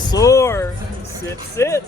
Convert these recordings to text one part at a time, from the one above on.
sore. Sit, sit.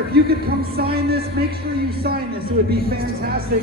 If you could come sign this, make sure you sign this. It would be fantastic.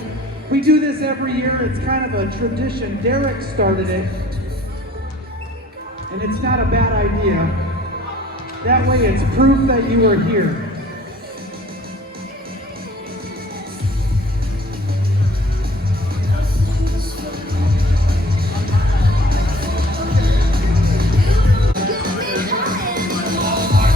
We do this every year. It's kind of a tradition. Derek started it. And it's not a bad idea. That way it's proof that you were here.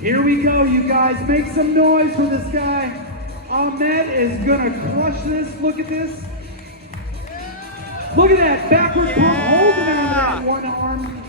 Here we go, you guys. Make some noise for this guy. Ahmed is gonna crush this. Look at this. Look at that backward pump, holding on to that one arm.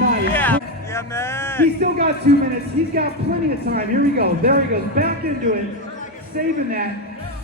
Nice. Yeah, man. He's still got 2 minutes. He's got plenty of time. Here we go. There he goes. Back into it. Saving that.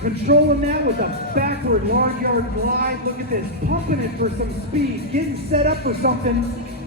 Controlling that with a backward long yard glide. Look at this. Pumping it for some speed. Getting set up for something.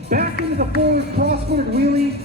Back into the forward cross-footed wheelie.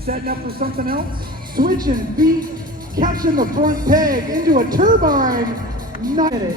Setting up for something else. Switching feet. Catching the front peg into a turbine. Not in it.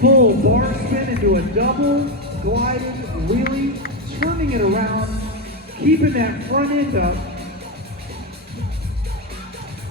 Full bar spin into a double gliding wheelie. Turning it around. Keeping that front end up.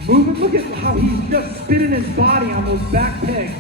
Moving. Look at how he's just spinning his body on those back pegs.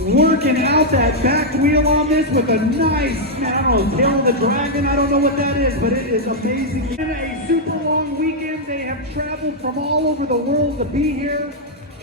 Working out that back wheel on this with a nice, man, I don't know, tail of the dragon, I don't know what that is, but it is amazing. In a super long weekend, they have traveled from all over the world to be here.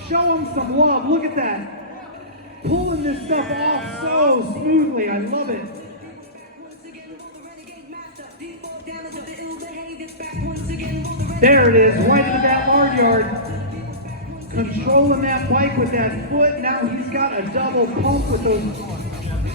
Show them some love, look at that. Pulling this stuff off so smoothly, I love it. There it is, right into that lard yard. Controlling that bike with that foot. Now he's got a double pump with those,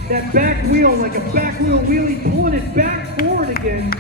that back wheel, like a back wheel wheelie, pulling it back forward again.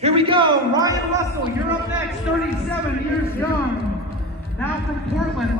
Here we go, Ryan Russell, you're up next, 37 years young. Now from Portland.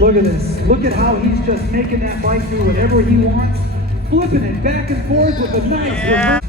Look at this. Look at how he's just making that bike do whatever he wants. Flipping it back and forth with a nice reverse.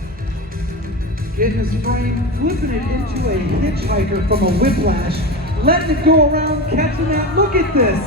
Getting his frame, flipping it into a hitchhiker from a whiplash, letting it go around, catching that. Look at this.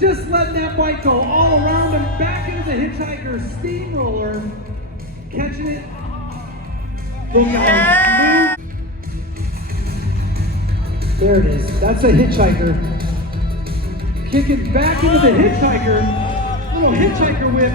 Just letting that bike go all around him, back into the hitchhiker steamroller, catching it. Look how smooth. There it is. That's a hitchhiker. Kicking back into the hitchhiker. Little hitchhiker whip.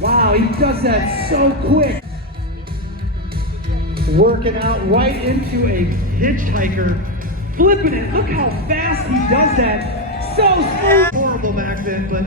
Wow, he does that so quick. Working out right into a hitchhiker, flipping it. Look how fast he does that. So smooth. Horrible back then, but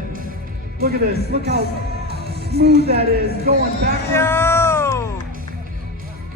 look at this. Look how smooth that is. Going backwards.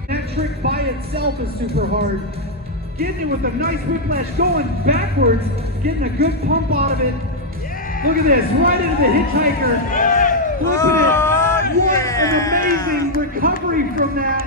That trick by itself is super hard. Getting it with a nice whiplash, going backwards, getting a good pump out of it. Look at this, right into the hitchhiker. Flipping it. What an amazing recovery from that.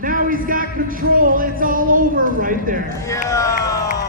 Now he's got control, it's all over right there. Yeah.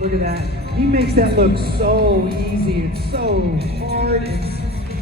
Look at that. He makes that look so easy. It's so hard. It's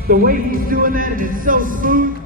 the way he's doing that, and it's so smooth.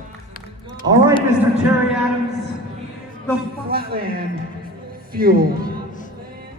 All right, Mr. Terry Adams, the Flatland Fuel.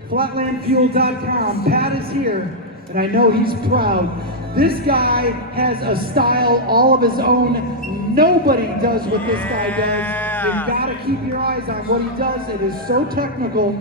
Flatlandfuel.com. Pat is here, and I know he's proud. This guy has a style all of his own. Nobody does what this guy does. You've got to keep your eyes on what he does. It is so technical.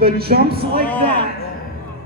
The jumps like that,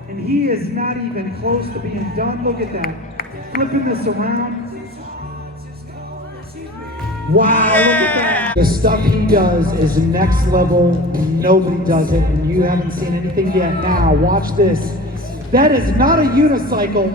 and he is not even close to being done. Look at that. Flipping this around. Wow, look at that. The stuff he does is next level. Nobody does it, and you haven't seen anything yet. Now, watch this. That is not a unicycle.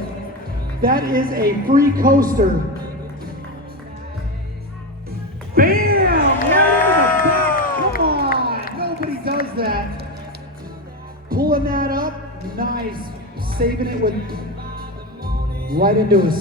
That is a free coaster. Bam! Yeah. Come on! Nobody does that. Pulling that up, nice. Saving it with right into a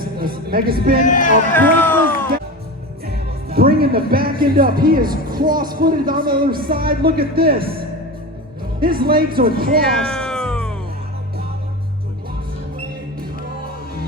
mega spin. A bringing the back end up. He is cross-footed on the other side. Look at this. His legs are crossed.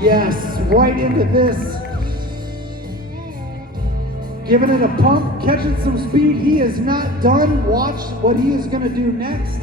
Yes, right into this. Giving it a pump, catching some speed. He is not done. Watch what he is going to do next.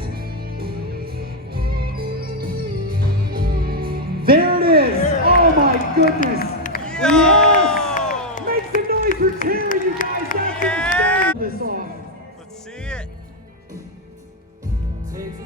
There it is. Oh my goodness. Yes! Make some noise for Terry, you guys. That's insane. This off. Let's see it.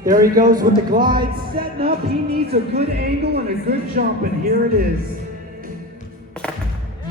There he goes with the glide, setting up. He needs a good angle and a good jump, and here it is.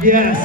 Yes.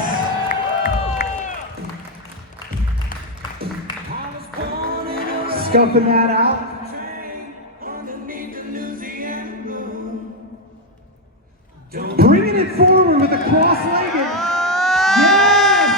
Scuffing that out. Bringing it forward with a cross-legged. Yes!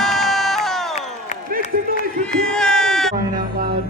Make some noise for Terry. Crying out loud.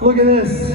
Look at this.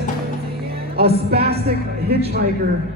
A spastic hitchhiker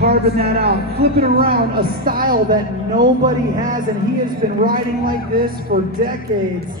carving that out, flipping around, a style that nobody has, and he has been riding like this for decades.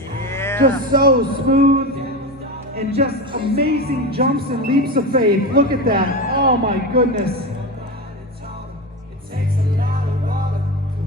Just so smooth and just amazing jumps and leaps of faith. Look at that. Oh my goodness.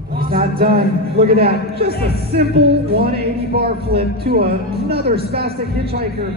He's not done. Look at that. Just a simple 180 bar flip to another spastic hitchhiker.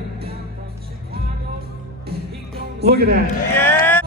Look at that. Yeah.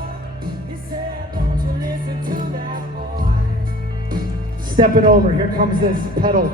Step it over. Here comes this pedal.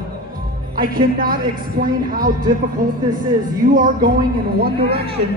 I cannot explain how difficult this is. You are going in one direction.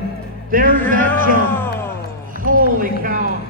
There's that jump. Holy cow.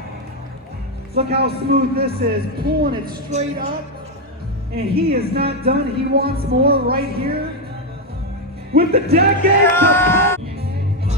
Look how smooth this is. Pulling it straight up. And he is not done. He wants more right here. With the decade.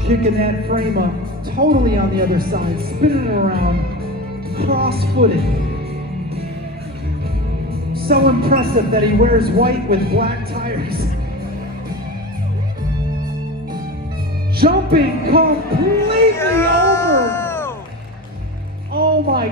Kicking that frame up. Totally on the other side. Spinning it around. Cross-footed. So impressive that he wears white with black tires. Jumping completely over. Oh my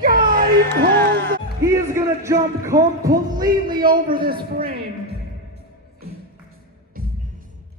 God, he is gonna jump completely over this frame.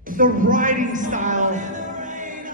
The riding style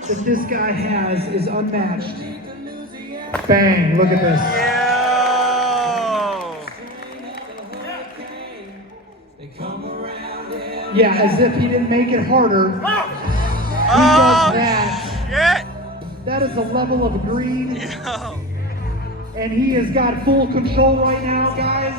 that this guy has is unmatched. Bang, look at this. Yeah, as if he didn't make it harder. He does that. Shit. That is a level of greed. Yo. And he has got full control right now, guys.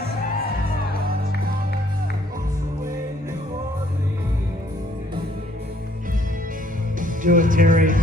Do it, Terry.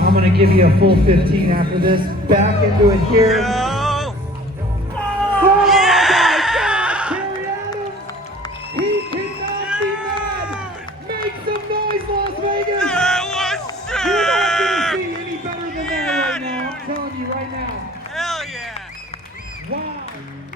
I'm going to give you a full 15 after this. Back into it here. Yo.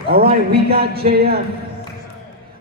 All right, we got JF.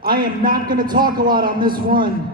I am not going to talk a lot on this one.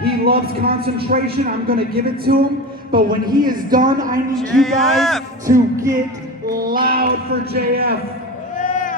He loves concentration. I'm going to give it to him. But when he is done, I need you guys to get loud for JF.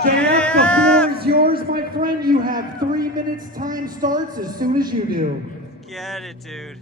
JF, the floor is is yours, my friend. You have 3 minutes. Time starts as soon as you do. Get it, dude.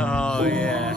Oh, yeah.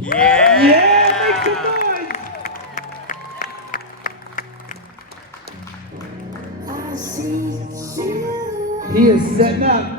Yeah! Yeah, make some noise! He is setting up.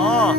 Oh!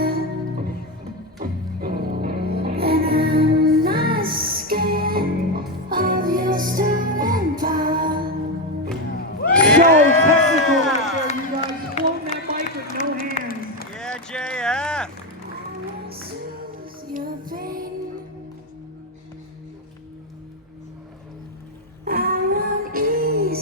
So technical right there, you guys. Floating that mic with no hands. Yeah, JF!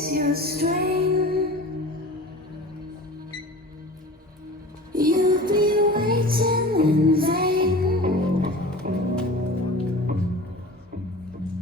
Your strain, you'll be waiting in vain.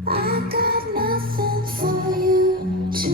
I got nothing for you to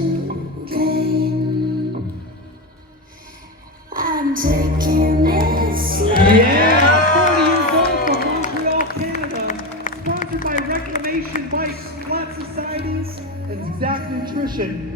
gain. I'm taking it slow. Yeah, 30 years old from Montreal, Canada. Sponsored by Reclamation Bikes, Flat Societies, and Exact Nutrition.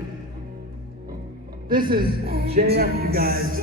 This is JF, you guys.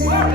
What?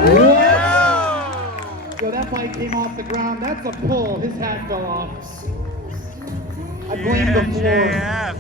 Yo, that bike came off the ground. That's a pull. His hat fell off. I blame the floor. JF!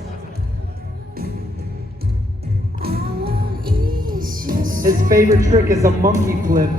His favorite trick is a monkey flip.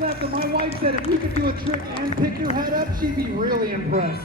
Left, and my wife said if you could do a trick and pick your head up, she'd be really impressed.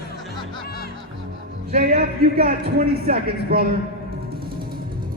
JF, you've got 20 seconds, brother.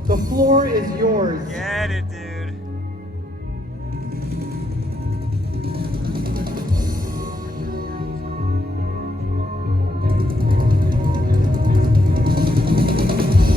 The floor is yours. Get it, dude.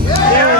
There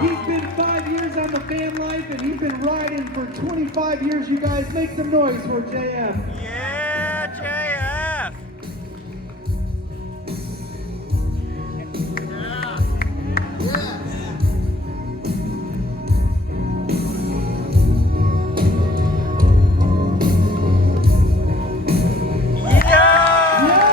it is. He's been 5 years on the van life, and he's been riding for 25 years, you guys. Make some noise for JF. Yeah, JF!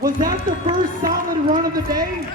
Was that the first solid run of the day?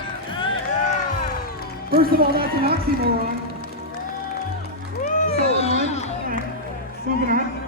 First of all, that's an oxymoron. Solid run. Moving on.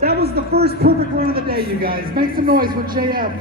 That was the first perfect run of the day, you guys. Make some noise with JF.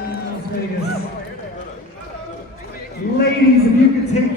Las Vegas. Ladies, if you could take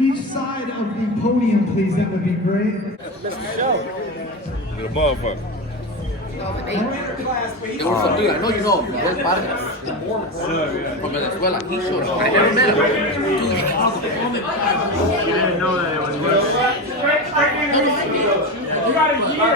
each side of the podium, please, that would be great. The motherfucker. There was some dude, I know you know him, Red Vargas, from Venezuela. He showed up. I never met him. Dude, he was the woman. I didn't know that it was him. You got a year.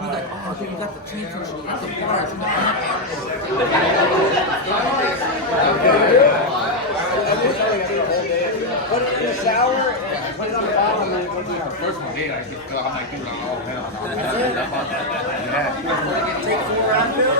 He's like, oh, dude, you got the treats and you got the bars. Put it in the shower and put it on the bottom and then put it on the First one, yeah, I just feel like I'm like, dude, oh, hell. take 4 round pills.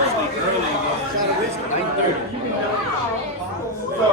Shot of whiskey. 9:30. So,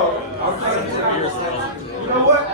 you know what? I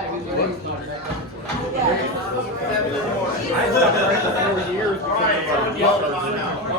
lived there for 4 years.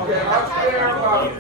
Okay, I'll share about